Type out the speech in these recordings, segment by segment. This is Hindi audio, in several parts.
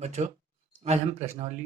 बच्चों, आज हम प्रश्नावली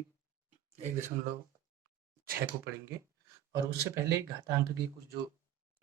1.6 को पढ़ेंगे और उससे पहले घातांक के कुछ जो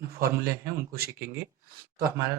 फॉर्मूले हैं उनको सीखेंगे। तो हमारा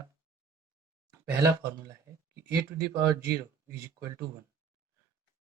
पहला फॉर्मूला है कि a to the power 0 is equal to 1।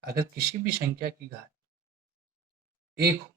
अगर किसी भी संख्या की घात एक हो,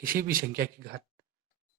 किसी भी संख्या की घात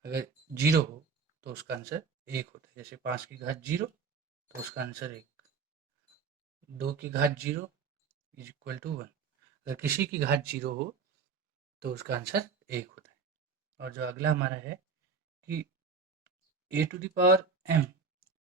अगर 0 हो तो उसका आंसर 1 होता है। जैसे 5 की घात 0 तो उसका आंसर 1, 2 की घात 0 इज इक्वल टू 1। अगर किसी की घात 0 हो तो उसका आंसर 1 होता है। और जो अगला हमारा है कि a to the power m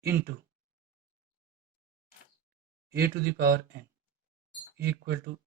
into a to the power n equal to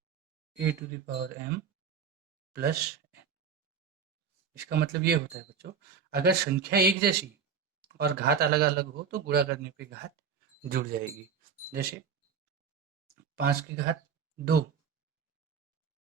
a to the power m plus n। इसका मतलब ये होता है बच्चों, अगर संख्या एक जैसी और घात अलग अलग हो तो गुणा करने पे घात जुड़ जाएगी। जैसे 5 की घात 2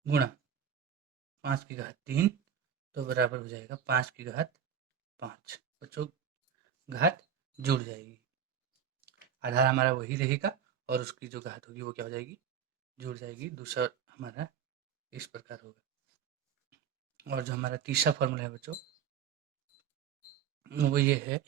गुणा 5 की घात 3 तो बराबर हो जाएगा 5 की घात 5। बच्चों, घात जुड़ जाएगी, आधार हमारा वही रहेगा और उसकी जो घात होगी वो क्या हो जाएगी, जुड़ जाएगी। दूसरा हमारा इस प्रकार होगा। और जो हमारा तीसरा फॉर्मूला है बच्चों, वो ये है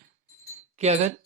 कि अगर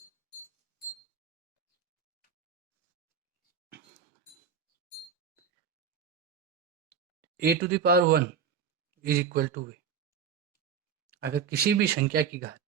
a to the power 1 is equal to a, अगर किसी भी संख्या की घात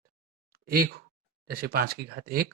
एक हो, जैसे 5 की घात 1,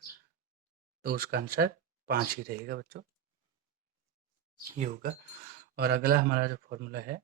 तो उसका आंसर 5 ही रहेगा बच्चों, ये होगा। और अगला हमारा जो फॉर्मूला है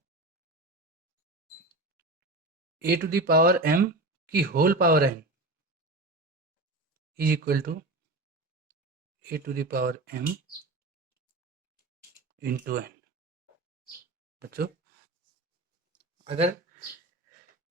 a to the power m की whole power n is equal to a to the power m into n। बच्चों, अगर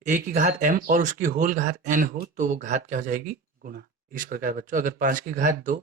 a की घात m और उसकी होल घात n हो तो वो घात क्या हो जाएगी, गुणा। इस प्रकार बच्चों, अगर 5 की घात 2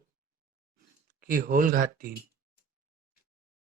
की होल घात 3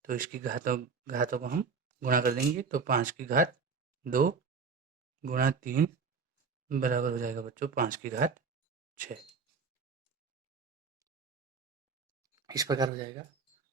तो इसकी घातों को हम गुणा कर देंगे, तो 5 की घात 2 गुणा 3 बराबर हो जाएगा बच्चों 5 की घात 6। इस प्रकार हो जाएगा।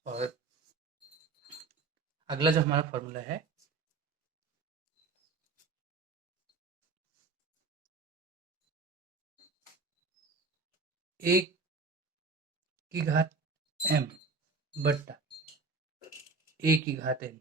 और अगला जो हमारा फॉर्मूला है a की घात m बट्टा a की घात n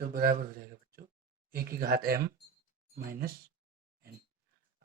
तो बराबर हो जाएगा बच्चों a की घात m माइनस n।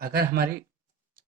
अगर हमारी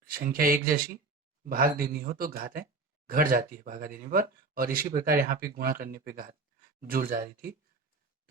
संख्या एक जैसी भाग देनी हो तो घातें घट जाती है भागा देने पर, और इसी प्रकार यहाँ पे गुणा करने पे घात जुड़ जा रही थी।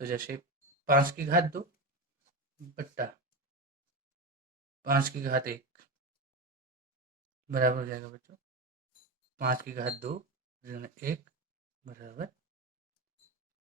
तो जैसे 5 की घात 2 बट्टा 5 की घात 1 बराबर हो जाएगा बच्चों 5 की घात 2 ऋण 1 बराबर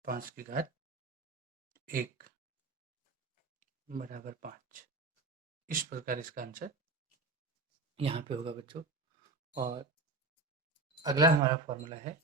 5 की घात 1 बराबर 5। इस प्रकार इसका आंसर यहाँ पे होगा बच्चों। और अगला हमारा फॉर्मूला है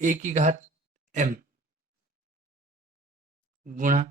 a की घात m गुणा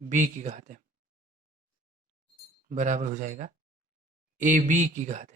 b की घात m बराबर हो जाएगा ab की घात m।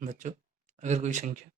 बच्चों, अगर कोई संख्या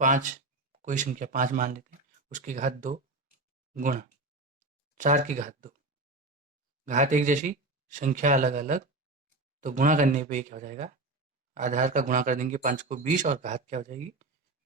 5, कोई संख्या 5 मान लेते हैं, उसकी घात 2 गुणा 4 की घात 2, घात एक जैसी संख्या अलग अलग तो गुणा करने पे क्या हो जाएगा, आधार का गुणा कर देंगे 5 को 20 और घात क्या हो जाएगी,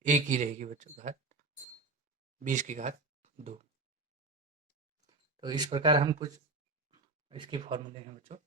एक ही रहेगी बच्चों, घात 20 की घात 2। तो इस प्रकार हम कुछ इसके फॉर्मूले हैं बच्चों।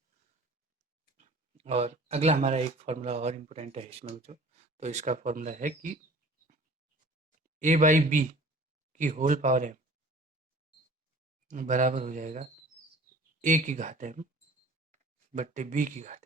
और अगला हमारा एक फॉर्मूला और इम्पोर्टेंट है इसमें बच्चों। तो इसका फॉर्मूला है कि a बाई बी की होल पावर m बराबर हो जाएगा a की घात m बट्टे b की घात m।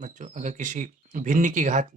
बच्चों, अगर किसी भिन्न की घात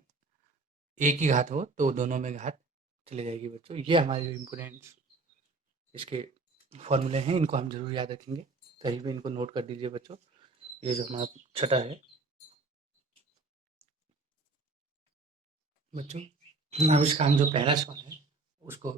a की घात हो तो दोनों में घात चली जाएगी बच्चों। ये हमारे जो इम्पोर्टेंट इसके फॉर्मूले हैं, इनको हम जरूर याद रखेंगे, कहीं भी इनको नोट कर दीजिए बच्चों। ये जो हमारा छठा है बच्चों, अब इसका हम जो पहला सवाल है उसको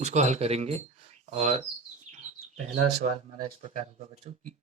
उसको हल करेंगे। और पहला सवाल हमारा इस प्रकार होगा बच्चों कि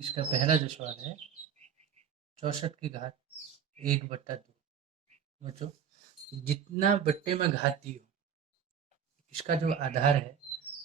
इसका पहला जो सवाल है 64 की घात 1/2 बच्चों, जितना बट्टे में घात दी हो इसका जो आधार है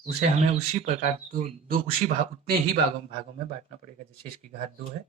उसे हमें उसी प्रकार दो उसी भाग उतने ही भागों में बांटना पड़ेगा। जैसे इसकी घात 2 है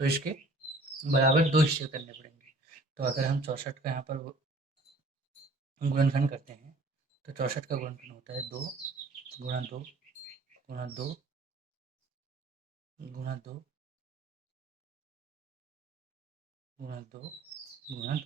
तो इसके बराबर 2 हिस्से करने पड़ेंगे। तो अगर हम 64 का यहाँ पर गुणनखंड करते हैं तो 64 का गुणनखंड होता है 2 गुणा 2 गुणा 2 गुणा 2 गुणा 2 गुणा 2।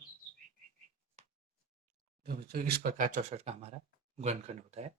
तो बच्चों इस प्रकार 64 का हमारा गुणनखंड होता है।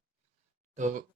तो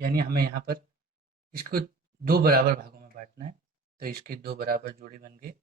यानी हमें यहाँ पर इसको 2 बराबर भागों में बांटना है। तो इसके 2 बराबर जोड़े बन गए,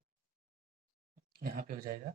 यहाँ पे हो जाएगा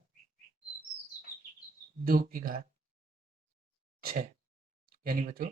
2 की घात 6, यानी बच्चों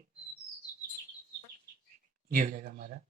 ये हो जाएगा हमारा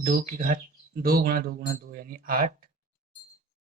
2 की घात 2 गुणा 2 गुणा 2 यानी 8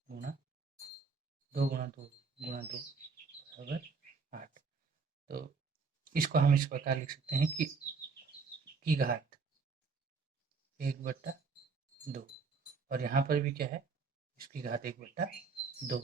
गुणा 2 गुणा 2 गुणा 2 बराबर 8। तो इसको हम इस प्रकार लिख सकते हैं कि घात 1/2 और यहाँ पर भी क्या है, इसकी घात 1/2।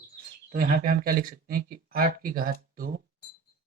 तो यहाँ पे हम क्या लिख सकते हैं कि 8 की घात 2,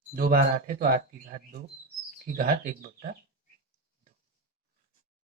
2 बार 8 है तो 8 की घात 2 की घात 1/2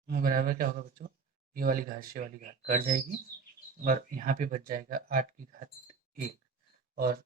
बराबर क्या होगा बच्चों, ये वाली घात से वाली घात कट जाएगी और यहाँ पे बच जाएगा 8 की घात 1। और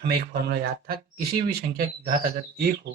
हमें एक फॉर्मूला याद था, किसी भी संख्या की घात अगर 1 हो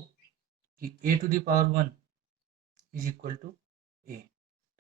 कि a⁴ इज इक्वल टू ए,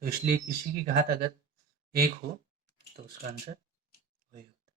तो इसलिए किसी की घात अगर 1 हो तो उसका आंसर वही होता है।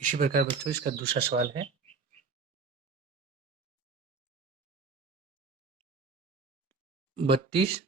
इसी प्रकार बच्चों इसका दूसरा सवाल है 32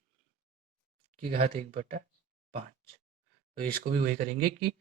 की घात 1/5। तो इसको भी वही करेंगे कि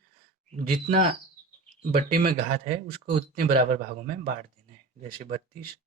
जितना बट्टे में घात है उसको उतने बराबर भागों में बांट देना है। जैसे 32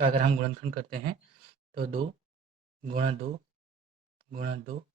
का अगर हम गुणनखंड करते हैं तो 2 गुणा 2 गुणा 2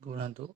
गुणा 2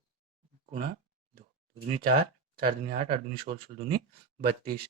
गुणा 2, 2 दूनी 4, 4 दूनी 8, 8 दूनी 16, 16 दूनी 32।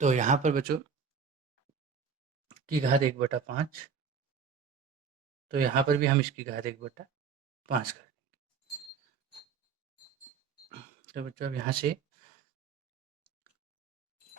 तो यहाँ पर बच्चों की घात 1/5, तो यहाँ पर भी हम इसकी घात 1/5 कर देंगे। तो बच्चों अब यहाँ से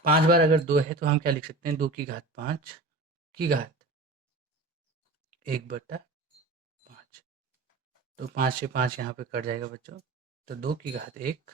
5 बार अगर 2 है तो हम क्या लिख सकते हैं, 2 की घात 5 की घात 1/5। तो 5 से 5 यहाँ पे कट जाएगा बच्चों, तो 2 की घात 1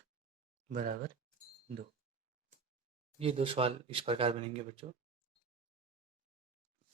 बराबर 2। ये 2 सवाल इस प्रकार बनेंगे बच्चों।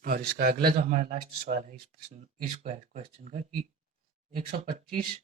और इसका अगला जो हमारा लास्ट सवाल है इस क्वेश्चन का कि 125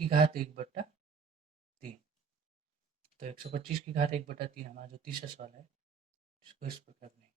की घात 1/3। तो 125 की घात 1/3 हमारा जो तीसरा सवाल है इसको इस प्रकार बनेंगे।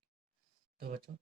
तो बच्चों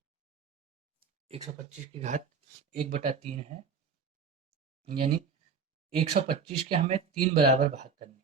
125 की घात 1/3 है, यानी 125 के हमें 3 बराबर भाग करने हैं।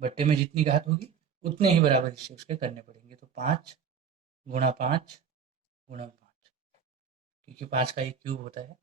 बट्टे में जितनी घात होगी उतने ही बराबर हिस्से उसके करने पड़ेंगे। तो 5 गुणा 5 गुणा 5, क्योंकि 5 का एक क्यूब होता है।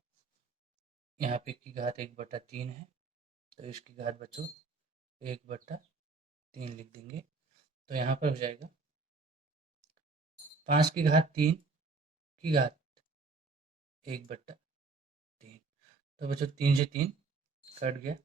यहाँ पे की घात 1/3 है तो इसकी घात बच्चों 1/3 लिख देंगे। तो यहाँ पर हो जाएगा 5 की घात 3 की घात 1/3। तो बच्चों 3 से 3 कट गया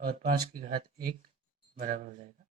और 5 की घात 1 बराबर हो जाएगा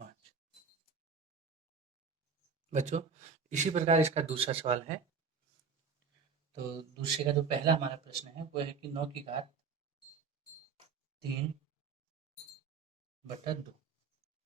5। बच्चों इसी प्रकार इसका दूसरा सवाल है। तो दूसरे का जो पहला हमारा प्रश्न है वो है कि 9 की घात 3/2,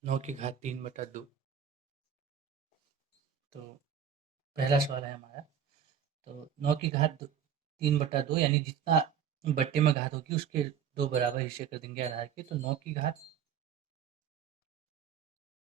9 की घात 3/2। तो पहला सवाल है हमारा, तो 9 की घात 3/2 यानी जितना बट्टे में घात होगी उसके 2 बराबर हिस्से कर देंगे आधार के। तो 9 की घात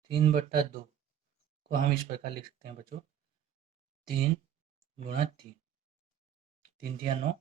3/2 को हम इस प्रकार लिख सकते हैं बच्चों, 3 गुणा 3, 3 दिया 9,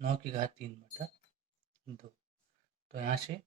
9 की घात 3/2। तो यहाँ से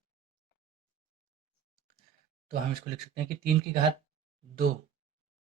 तो हम इसको लिख सकते हैं कि 3 की घात 2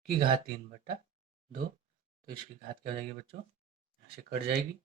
की घात 3/2। तो इसकी घात क्या हो जाएगी बच्चों, यहाँ से कट जाएगी,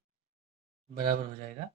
बराबर हो जाएगा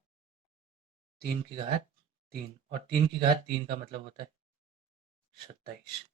3 की घात 3, और 3 की घात 3 का मतलब होता है 27।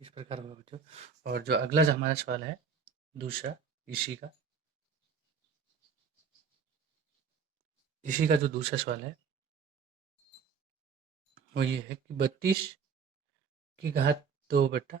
इस प्रकार होगा बच्चों। और जो अगला जो हमारा सवाल है दूसरा इसी का जो दूसरा सवाल है वो ये है कि 32 की घात 2/5,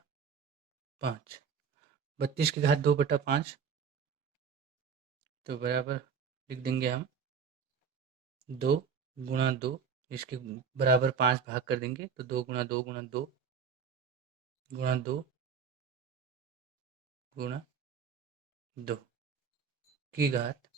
32 की घात 2/5 तो बराबर लिख देंगे हम 2 गुणा 2, इसके बराबर 5 भाग कर देंगे तो 2 गुणा 2 गुणा 2 गुणा 2 गुणा 2 की घात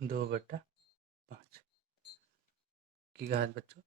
2/5 की घात बच्चों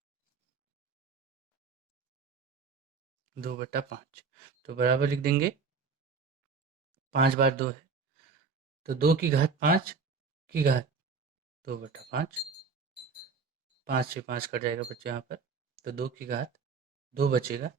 2/5 तो बराबर लिख देंगे 5 बार 2 है तो 2 की घात 5 की घात 2/5, 5 से 5 कट जाएगा बच्चों यहाँ पर तो 2 की घात 2 बचेगा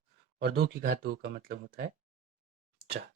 और 2 की घात 2 का मतलब होता है 4।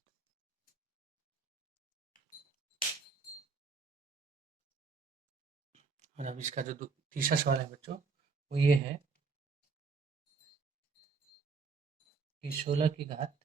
और अब इसका जो तीसरा सवाल है बच्चों वो ये है कि 16 की घात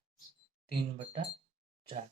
3/4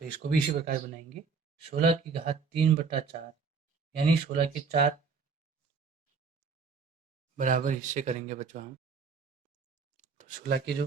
तो इसको भी इसी प्रकार बनाएंगे 16 की घात 3/4 यानी 16 के 4 बराबर हिस्से करेंगे बच्चों हम तो 16 के जो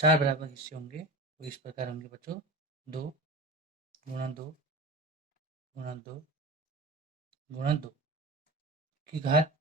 4 बराबर हिस्से होंगे वो इस प्रकार होंगे बच्चों 2 गुणा 2 गुणा 2 गुणा 2 की घात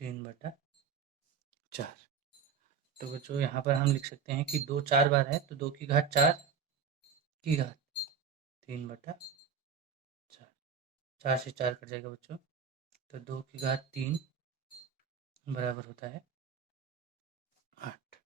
3/4 तो बच्चों यहाँ पर हम लिख सकते हैं कि 2 4 बार है तो 2 की घात 4 की घात 3/4, 4 से 4 कट जाएगा बच्चों तो 2 की घात 3 बराबर होता है 8।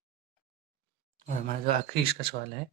और हमारा जो आखिरी इसका सवाल है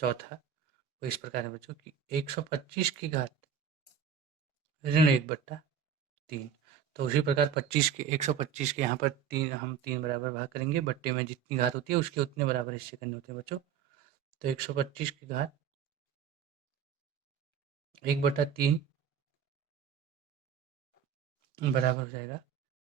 चौथा वो इस प्रकार है बच्चों कि 125 की घात ऋण 1/3 तो उसी प्रकार 125 के यहाँ पर हम 3 बराबर भाग करेंगे बट्टे में जितनी घात होती है उसके उतने बराबर हिस्से करने होते हैं बच्चों तो 125 की घात 1/3 बराबर हो जाएगा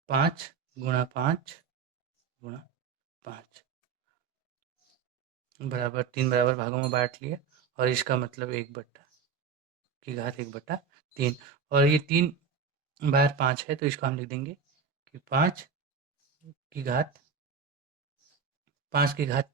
5 गुणा 5 गुणा 5 बराबर 3 बराबर भागों में बांट लिया और इसका मतलब 1 की घात 1/3 और ये 3 बार 5 है तो इसको हम लिख देंगे कि 5 की घात 3 5 की घात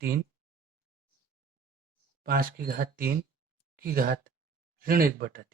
3 की घात ऋण 1/3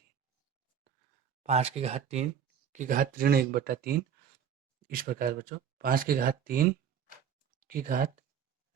5 की घात 3 की घात ऋण 1/3 इस प्रकार बच्चों 5 की घात 3 की घात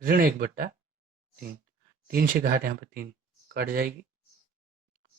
ऋण 1/3 3 से घात यहाँ पर 3 कट जाएगी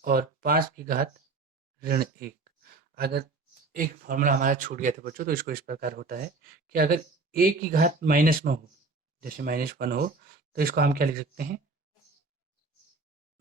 और 5 की घात ऋण 1 अगर एक फॉर्मूला हमारा छूट गया था बच्चों तो इसको इस प्रकार होता है कि अगर a की घात माइनस में हो जैसे -1 हो तो इसको हम क्या लिख सकते हैं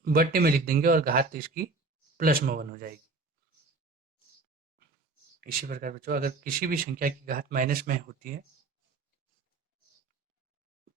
बट्टे में लिख देंगे और घात इसकी प्लस में 1 हो जाएगी। इसी प्रकार बच्चों अगर किसी भी संख्या की घात माइनस में होती है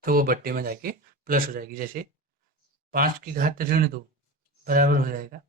तो वो बट्टे में जाके प्लस हो जाएगी जैसे 5 की घात ऋण 2 बराबर हो जाएगा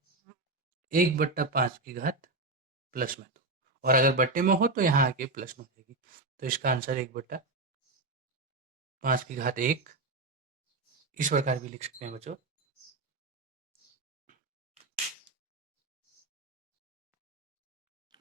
1/5 की घात प्लस में 2 और अगर बट्टे में हो तो यहाँ आके प्लस में हो जाएगी तो इसका आंसर 1/5 की घात 1 इस प्रकार भी लिख सकते हैं बच्चों।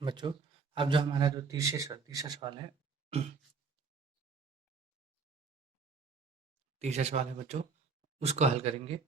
बच्चों अब जो हमारा जो तीसरा सवाल है तीसरा सवाल है बच्चों उसको हल करेंगे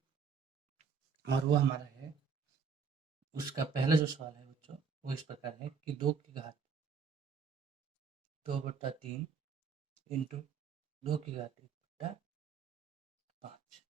और वो हमारा है उसका पहला जो सवाल है बच्चों वो इस प्रकार है कि 2 की घात 2/3 इंटू 2 की घात 1/5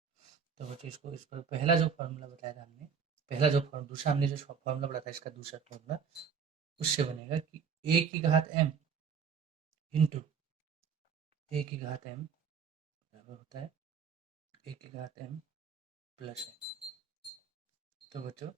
तो बच्चों इसको इस पर पहला जो फॉर्मूला बताया था हमने पहला जो दूसरा हमने जो फॉर्मूला बताया था इसका दूसरा फॉर्मूला उससे बनेगा कि a की घात m इंटू a की घात m बराबर होता है a की घात m प्लस m। तो बच्चों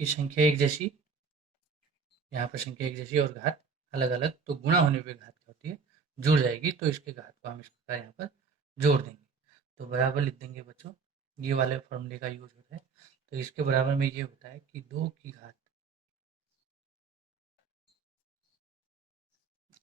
की संख्या एक जैसी यहाँ पर संख्या एक जैसी और घात अलग अलग तो गुणा होने पे घात क्या होती है जुड़ जाएगी तो इसके घात को हम इस प्रकार यहाँ पर जोड़ देंगे तो बराबर लिख देंगे बच्चों ये वाले फॉर्मूले का यूज होता है तो इसके बराबर में ये होता है कि 2 की घात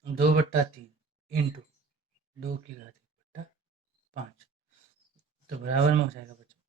2/3 इंटू 2 की घात 1/5 तो बराबर में हो जाएगा बच्चों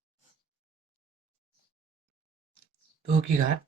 2 की घात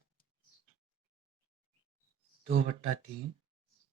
2/3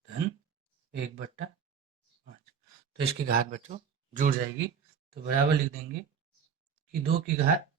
धन 1/5। तो इसकी घात बच्चों जुड़ जाएगी, तो बराबर लिख देंगे कि 2 की घात,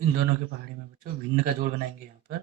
इन दोनों के पहाड़े में बच्चों भिन्न का जोड़ बनाएंगे यहाँ पर,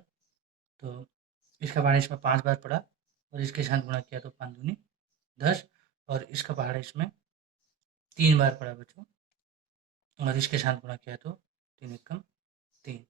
तो इसका पहाड़ा इसमें 5 बार पड़ा और इसके साथ गुणा किया तो 5 दूनी 10, और इसका पहाड़ा इसमें 3 बार पड़ा बच्चों और इसके साथ गुणा किया तो 3 एकम 3।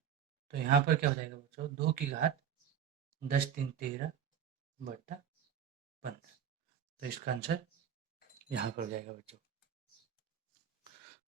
तो यहाँ पर क्या हो जाएगा बच्चों, 2 की घात 10 3 13/15। तो इसका आंसर यहाँ पर हो जाएगा बच्चों।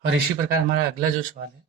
और इसी प्रकार हमारा अगला जो सवाल है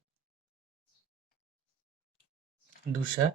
दूसरा,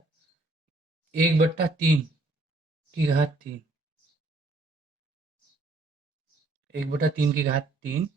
1/3 की घात 3, 1/3 की घात 3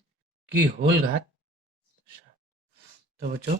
की होल घात 7। तो बच्चों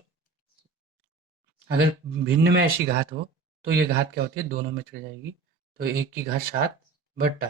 अगर भिन्न में ऐसी घात हो तो ये घात क्या होती है, दोनों में चढ़ जाएगी। तो 1 की घात 7 बट्टा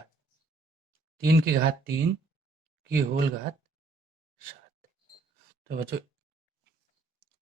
3 की घात 3 की होल घात 7। तो बच्चों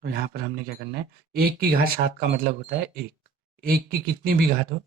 यहाँ पर हमने क्या करना है, 1 की घात 7 का मतलब होता है 1 की कितनी भी घात हो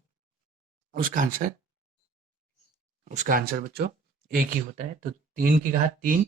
उसका आंसर बच्चों 1 ही होता है। तो 3 की घात 3,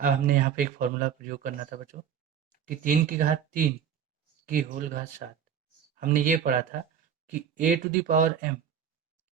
अब हमने यहाँ पे एक फॉर्मूला प्रयोग करना था बच्चों कि 3 की घात 3 की होल घात 7। हमने ये पढ़ा था कि a⁴m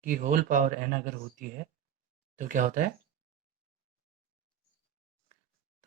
की होल पावर n अगर होती है तो क्या होता है,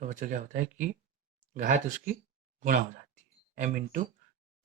तो बच्चों क्या होता है कि घात उसकी गुणा हो जाती है, m इंटू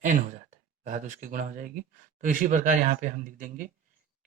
n हो जाता है, घात उसकी गुणा हो जाएगी। तो इसी प्रकार यहाँ पे हम लिख देंगे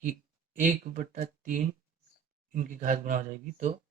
कि 1/3 इनकी घात गुणा हो जाएगी तो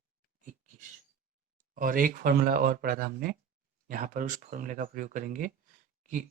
21। और एक फॉर्मूला और पढ़ा था हमने, यहाँ पर उस फॉर्मूले का प्रयोग करेंगे कि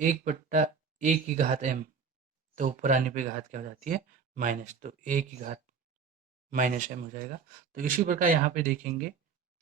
1/a की घात m, तो ऊपर आने पे घात क्या हो जाती है माइनस, तो a की घात माइनस m हो जाएगा। तो इसी प्रकार यहाँ पे देखेंगे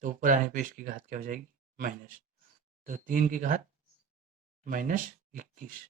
तो ऊपर आने पे इसकी घात क्या हो जाएगी माइनस, तो 3 की घात माइनस 21।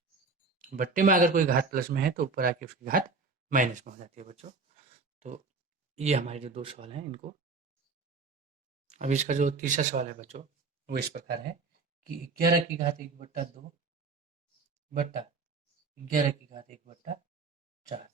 बट्टे में अगर कोई घात प्लस में है तो ऊपर आके उसकी घात माइनस में हो जाती है बच्चों। तो ये हमारे जो 2 सवाल हैं इनको, अब इसका जो तीसरा सवाल है बच्चों वो इस प्रकार है कि 11 की घात 1/2 बट्टा 11 की घात 1/4।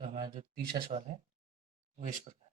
तो हमारा जो तीसरा सवाल है वो इस प्रकार है।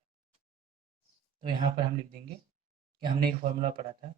तो यहाँ पर हम लिख देंगे कि हमने एक फॉर्मूला पढ़ा था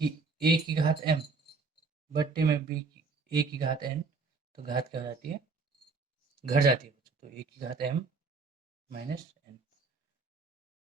कि a की घात m बट्टे में a की घात n, तो घात क्या हो जाती है घट जाती है बच्चों, तो a की घात m माइनस n,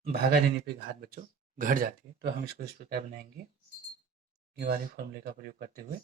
भागा देने पे घात बच्चों घट जाती है। तो हम इसको इस प्रकार बनाएंगे ये वाले फॉर्मूले का प्रयोग करते हुए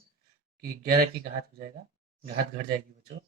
कि 11 की घात हो जाएगा, घात घट जाएगी बच्चों,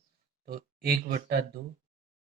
तो 1/2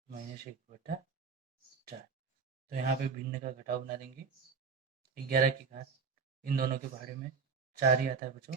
माइनस 1/4। तो यहाँ पे भिन्न का घटाव बना देंगे, 11 की घात इन दोनों के भाड़े में 4 ही आता है बच्चों,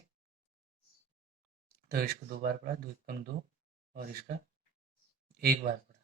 तो इसको 2 बार पढ़ा, 2 एकम 2, और इसका 1 बार पढ़ा,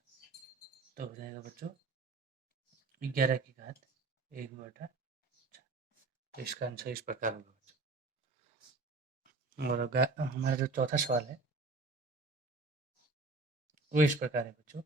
तो हो जाएगा बच्चों 11 की घात 1/4। तो इसका आंसर इस प्रकार होगा बच्चों। और हमारा जो चौथा सवाल है वो इस प्रकार है बच्चों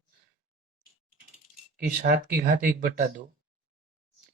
कि 7 की घात 1/2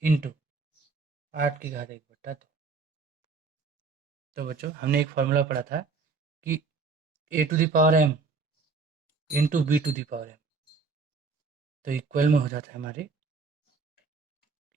इंटू 8 की घात 1/2। तो बच्चों हमने एक फॉर्मूला पढ़ा था कि a⁴m इंटू b⁴m, तो इक्वल में हो जाता है हमारे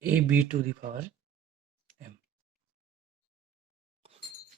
ab⁴m।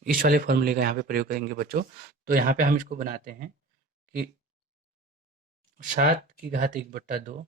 इस वाले फॉर्मूले का यहाँ पे प्रयोग करेंगे बच्चों। तो यहाँ पे हम इसको बनाते हैं कि 7 की घात 1/2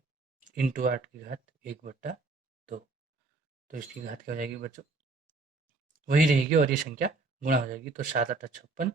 इंटू 8 की घात 1/2, तो इसकी घात क्या हो जाएगी बच्चों वही रहेगी और ये संख्या गुणा हो जाएगी, तो 7 8 56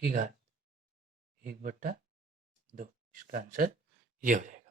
की घात 1/2। इसका आंसर ये हो जाएगा।